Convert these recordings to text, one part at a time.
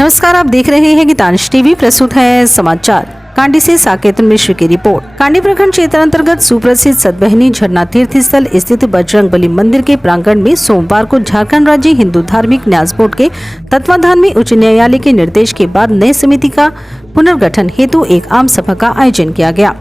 नमस्कार, आप देख रहे हैं गीतांश टीवी। प्रस्तुत है समाचार। कांडी से साकेत मिश्र की रिपोर्ट। कांडी प्रखंड क्षेत्र अंतर्गत सुप्रसिद्ध सतबहनी झरना तीर्थ स्थल स्थित बजरंगबली मंदिर के प्रांगण में सोमवार को झारखंड राज्य हिंदू धार्मिक न्यास बोर्ड के तत्वाधान में उच्च न्यायालय के निर्देश के बाद नई समिति का पुनर्गठन हेतु एक आम सभा का आयोजन किया गया।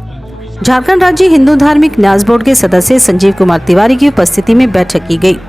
झारखंड राज्य हिंदू धार्मिक न्यास बोर्ड के सदस्य संजीव कुमार तिवारी की उपस्थिति में बैठक की गई।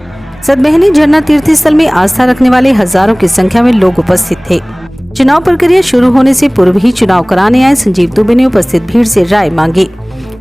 सतबहनी झरना तीर्थ स्थल में आस्था रखने वाले हजारों की संख्या में लोग उपस्थित थे। चुनाव प्रक्रिया शुरू होने से पूर्व ही चुनाव कराने आए संजीव दुबे ने उपस्थित भीड़ से राय मांगी,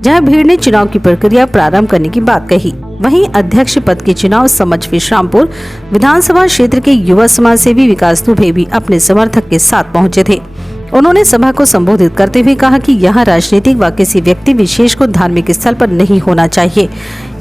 जहां भीड़ ने चुनाव की प्रक्रिया प्रारंभ करने की बात कही। वहीं अध्यक्ष पद के चुनाव समझ विश्रामपुर विधानसभा क्षेत्र के युवा समाज सेवी विकास दुबे भी अपने समर्थक के साथ पहुंचे थे। उन्होंने सभा को संबोधित करते हुए कहा कि यहाँ राजनीतिक व किसी व्यक्ति विशेष को धार्मिक स्थल पर नहीं होना चाहिए।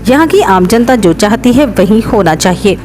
यहाँ की आम जनता जो चाहती है वही होना चाहिए।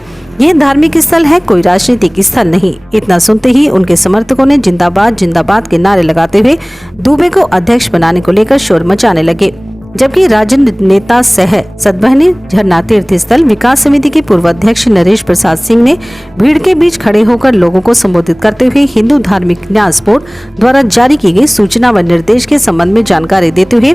यह धार्मिक स्थल है, कोई राजनीतिक स्थल नहीं। इतना सुनते ही उनके समर्थकों ने जिंदाबाद जिंदाबाद के नारे लगाते हुए दुबे को अध्यक्ष बनाने को लेकर शोर मचाने लगे। जबकि राजनीतिक नेता सह सतबहनी झरना तीर्थ स्थल विकास समिति के पूर्व अध्यक्ष नरेश प्रसाद सिंह ने भीड़ के बीच खड़े होकर लोगों को संबोधित करते हुए हिंदू धार्मिक न्यास बोर्ड द्वारा जारी की गई सूचना व निर्देश के संबंध में जानकारी देते हुए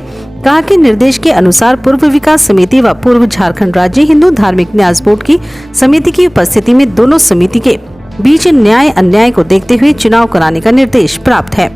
कहा कि निर्देश के अनुसार पूर्व विकास समिति व पूर्व झारखंड राज्य हिंदू धार्मिक न्यास बोर्ड की समिति की उपस्थिति में दोनों समिति के बीच न्याय अन्याय को देखते हुए चुनाव कराने का निर्देश प्राप्त है।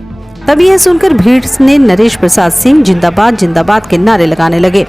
तब यह सुनकर भीड़ ने नरेश प्रसाद सिंह जिंदाबाद जिंदाबाद के नारे लगाने लगे।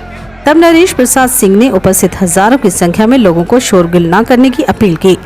तब नरेश प्रसाद सिंह ने उपस्थित हजारों की संख्या में लोगों को शोरगुल न करने की अपील की।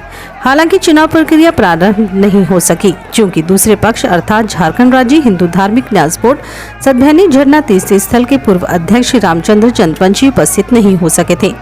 हालांकि चुनाव प्रक्रिया प्रारंभ नहीं हो सकी, क्योंकि दूसरे पक्ष अर्थात झारखंड राज्य हिंदू धार्मिक न्यास बोर्ड सतबहनी झरना तीर्थ स्थल के पूर्व अध्यक्ष रामचंद्र चंद्रवंशी उपस्थित नहीं हो सके थे।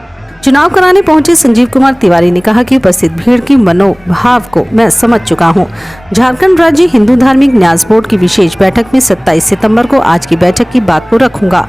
चुनाव कराने पहुंचे संजीव कुमार तिवारी ने कहा कि उपस्थित भीड़ की मनोभाव को मैं समझ चुका हूं। झारखंड राज्य हिंदू धार्मिक न्यास बोर्ड की विशेष बैठक में 27 सितंबर को आज की बैठक की बात को रखूंगा,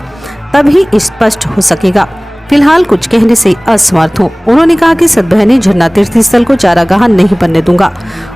तभी स्पष्ट हो सकेगा। फिलहाल कुछ कहने से असमर्थ हूं। उन्होंने कहा कि सतबहनी झरना तीर्थ स्थल को चारागाह नहीं बनने दूंगा।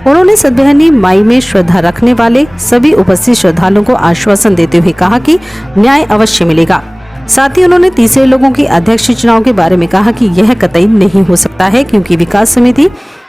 उन्होंने सतबहनी माई में श्रद्धा रखने वाले सभी उपस्थित श्रद्धालुओं को आश्वासन देते हुए कहा कि न्याय अवश्य मिलेगा। साथ ही उन्होंने तीसरे लोगों के अध्यक्ष चुनाव के बारे में कहा कि यह कतई नहीं हो सकता है, क्योंकि विकास समिति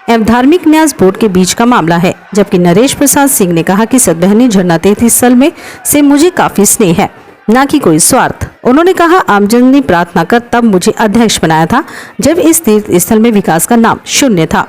एवं धार्मिक न्यास बोर्ड के बीच का मामला है। जबकि नरेश प्रसाद सिंह ने कहा कि सतबहनी झरना तीर्थ स्थल में से मुझे काफी स्नेह है, न कि कोई स्वार्थ। उन्होंने कहा आमजन ने प्रार्थना कर तब मुझे अध्यक्ष बनाया था, जब इस तीर्थ स्थल में विकास का नाम शून्य था।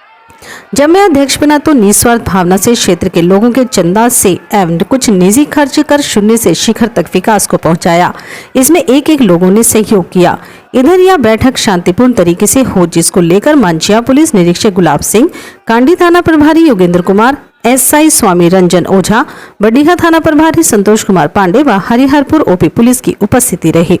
जब मैं अध्यक्ष बना तो निस्वार्थ भावना से क्षेत्र के लोगों के चंदा से एवं कुछ निजी खर्च कर शून्य से शिखर तक विकास को पहुंचाया। इसमें एक एक लोगों ने सहयोग किया। इधर यह बैठक शांतिपूर्ण तरीके से हो, जिसको लेकर मांझिया पुलिस निरीक्षक गुलाब सिंह, कांडी थाना प्रभारी योगेंद्र कुमार, एसआई स्वामी रंजन ओझा, बडीहा थाना प्रभारी संतोष कुमार पांडे व हरिहरपुर ओपी पुलिस की उपस्थिति रही।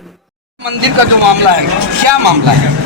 मंदिर का जो मामला है, क्या मामला है?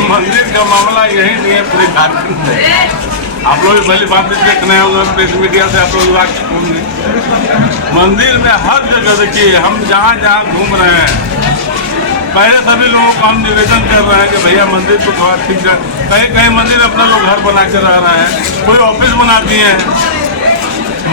मंदिर का मामला यही नहीं है, पूरे झारखंड में आप लोग पहली बात देखना होगा, प्रेस मीडिया से आप लोग मंदिर में हर जगह देखिए, हम जहाँ जहाँ घूम रहे हैं पहले सभी लोगों को हम निवेदन कर रहे हैं कि भैया मंदिर को थोड़ा ठीक है। कहीं कहीं मंदिर अपना लोग घर बना कर रह रहे हैं, कोई ऑफिस बना दिए हैं।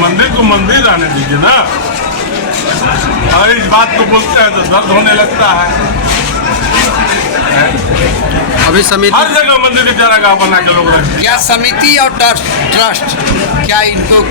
मंदिर को मंदिर रहने दीजिए ना। और इस बात को बोलते हैं तो दर्द होने लगता है। अभी समिति हर जगह मंदिर की चारागाह बना के लोग रहे। क्या समिति और ट्रस्ट क्या इनको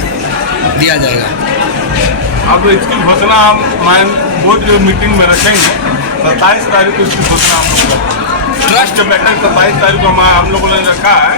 दिया जाएगा? अब इसकी घोषणा हम बोर्ड की मीटिंग में रखेंगे। 27 तारीख को इसकी घोषणा हम लोग ट्रस्ट के बैठक 27 तारीख को हम लोगों ने रखा है।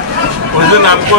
उस दिन आपको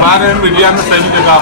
बारे में मीडिया में सभी जगह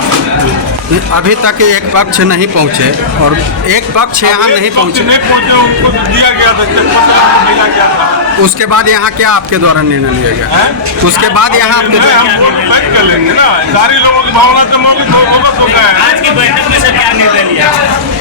अभी तक एक पक्ष नहीं पहुंचे और एक पक्ष यहाँ नहीं पहुंचे, उनको दिया गया था, मिला गया था। उसके बाद यहाँ क्या आपके द्वारा निर्णय लिया गया है? उसके बाद यहाँ आपके हम बैठ कर लेंगे ना। सारी लोगों की भावना से मौलिक हो गए। आज की बैठक में सर क्या निर्णय लिया?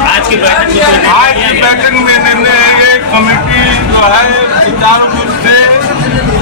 आज की बैठक में निर्णय है ये कमेटी जो है सुचारू रूप से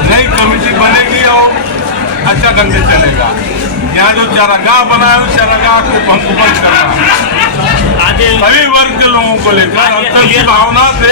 नई कमेटी बनेगी और अच्छा ढंग से चलेगा। यहाँ जो चारागाह बना है उस चारागाह को बंद करना सभी वर्ग के लोगों को लेकर सबकी भावना से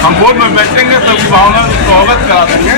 हम बोर्ड में बैठेंगे, सबकी भावना को अवगत करा देंगे।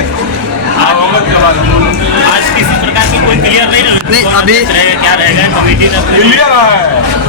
अवगत करा देंगे। आज किसी प्रकार की कोई क्लियर नहीं अभी क्या रहेगा कमेटी का क्लियर है।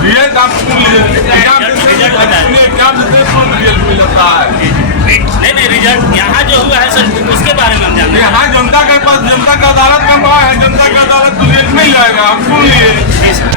रिजल्ट आपको मिल जाता है। नहीं रिजल्ट यहाँ जो हुआ है सर उसके बारे में हम जानते हैं। यहाँ जनता के पास जनता का अदालत का है, जनता का अदालत तो रिजल्ट मिल जाएगा। हम सुन लिए जी सर।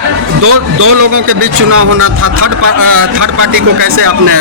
दो लोगों के बीच चुनाव होना था, थर्ड पार्टी को कैसे आपने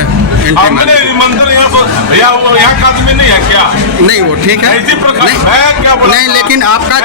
एंट्री हमने मंदिर यहाँ पर भैया वो यहाँ का आदमी नहीं है क्या? नहीं, वो ठीक है, इसी प्रकार नहीं, मैं क्या बोला नहीं, लेकिन आपका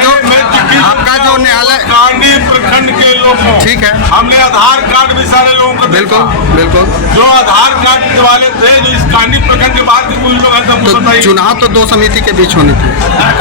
जो न्यायालय कांडी प्रखंड के लोगों, ठीक है, हमने आधार कार्ड भी सारे लोगों को बिल्कुल बिल्कुल, जो आधार कार्ड वाले थे, जो इस कांडी प्रखंड के बाद के कुछ लोग हैं, सबको तो बताइए। चुनाव तो दो समिति के बीच होनी थी,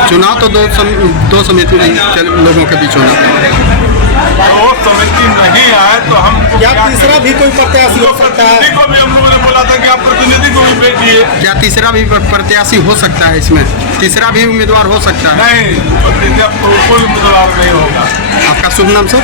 चुनाव तो दो समिति के लोगों के बीच होना था। वो समिति नहीं आए तो हम क्या तीसरा भी कोई प्रत्याशी हो सकता है? को भी हम लोगों ने बोला था कि आप प्रतिनिधि को भी भेजिए। क्या तीसरा भी प्रत्याशी हो सकता है इसमें? तीसरा भी उम्मीदवार हो सकता है? नहीं, कोई उम्मीदवार नहीं होगा। आपका शुभ नाम सर?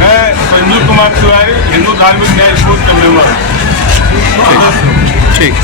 मैं संजू कुमार तिवारी, हिंदू धार्मिक न्याय बोर्ड का मेंबर। ठीक,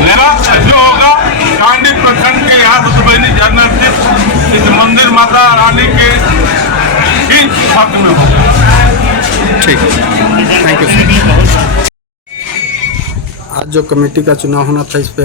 मेरा जो होगा कांडी प्रखंड के यहाँ सतबहिनी झरना स्थित इस मंदिर माता रानी के ही हक में होगा। ठीक, थैंक यू सर। आज जो कमेटी का चुनाव होना था, इस पे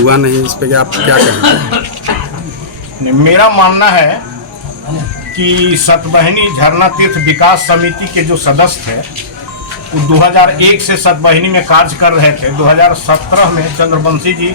हुआ नहीं, इस पे आप क्या कहेंगे? मेरा मानना है कि सतबहिनी झरना तीर्थ विकास समिति के जो सदस्य थे वो 2001 से सतबहिनी में कार्य कर रहे थे। 2017 में चंद्रवंशी जी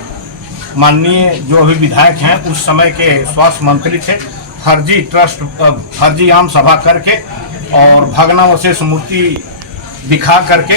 माननीय जो अभी विधायक हैं उस समय के स्वास्थ्य मंत्री थे, फर्जी आम सभा करके और भग्नावशेष मूर्ति दिखा करके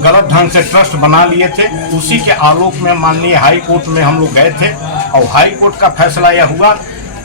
गलत ढंग से ट्रस्ट बना लिए थे। उसी के आलोक में माननीय हाई कोर्ट में हम लोग गए थे और हाई कोर्ट का फैसला यह हुआ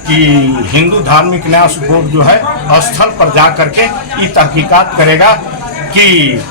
कि हिंदू धार्मिक न्याय बोर्ड जो है स्थल पर जा करके ये तहकीकात करेगा कि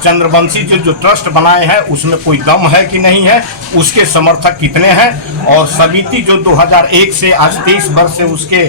चंद्रवंशी जो ट्रस्ट बनाए हैं उसमें कोई दम है कि नहीं है, उसके समर्थक कितने हैं, और समिति जो 2001 से आज 23 वर्ष से उसके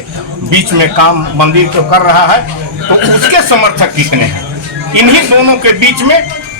बीच में काम मंदिर को कर रहा है तो उसके समर्थक कितने हैं। इन्हीं दोनों के बीच में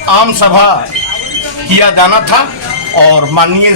आम सभा किया जाना था और माननीय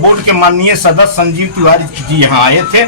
बोर्ड के माननीय सदस्य संजीव तिवारी जी यहाँ आए थे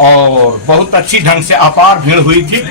और बहुत अच्छी ढंग से अपार भीड़ हुई थी।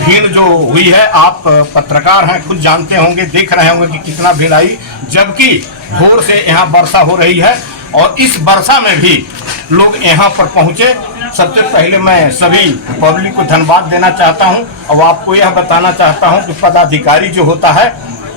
भीड़ जो हुई है, आप पत्रकार हैं, खुद जानते होंगे, देख रहे होंगे कि कितना भीड़ आई, जबकि भोर से यहाँ वर्षा हो रही है और इस वर्षा में भी लोग यहाँ पर पहुँचे। सबसे पहले मैं सभी पब्लिक को धन्यवाद देना चाहता हूँ और आपको यह बताना चाहता हूँ कि पदाधिकारी जो होता है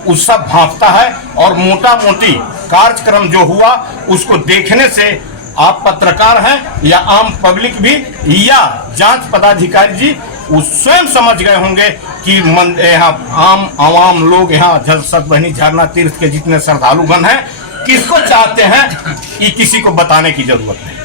उस सब भांपता है और मोटा मोटी कार्यक्रम जो हुआ उसको देखने से आप पत्रकार हैं या आम पब्लिक भी या जांच पदाधिकारी जी उस स्वयं समझ गए होंगे कि यहाँ आम आवाम लोग यहाँ सतबहिनी झरना तीर्थ के जितने श्रद्धालुगण हैं किसको चाहते हैं ये किसी को बताने की जरूरत नहीं।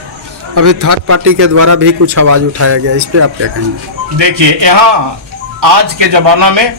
अभी थर्ड पार्टी के द्वारा भी कुछ आवाज उठाया गया, इस पे आप क्या कहेंगे? देखिए, यहाँ आज के जमाना में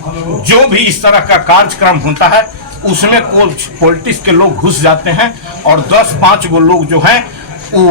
जो भी इस तरह का कार्यक्रम होता है उसमें कुछ पॉलिटिक्स के लोग घुस जाते हैं और 10-5 गो लोग जो हैं वो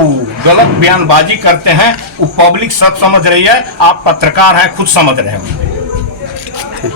गलत बयानबाजी करते हैं। वो पब्लिक सब समझ रही है, आप पत्रकार हैं, खुद समझ रहे हैं।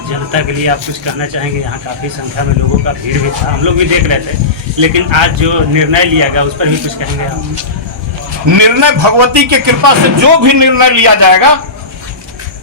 जनता के लिए आप कुछ कहना चाहेंगे? यहाँ काफ़ी संख्या में लोगों का भीड़ भी था, हम लोग भी देख रहे थे, लेकिन आज जो निर्णय लिया गया उस पर भी कुछ कहेंगे आप? निर्णय भगवती की कृपा से जो भी निर्णय लिया जाएगा,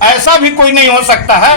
ऐसा भी कोई नहीं हो सकता है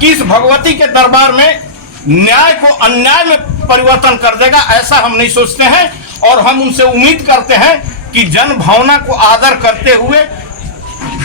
कि इस भगवती के दरबार में न्याय को अन्याय में परिवर्तन कर देगा, ऐसा हम नहीं सोचते हैं। और हम उनसे उम्मीद करते हैं कि जन भावना को आदर करते हुए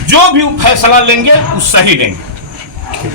जो भी फैसला लेंगे वो सही लेंगे।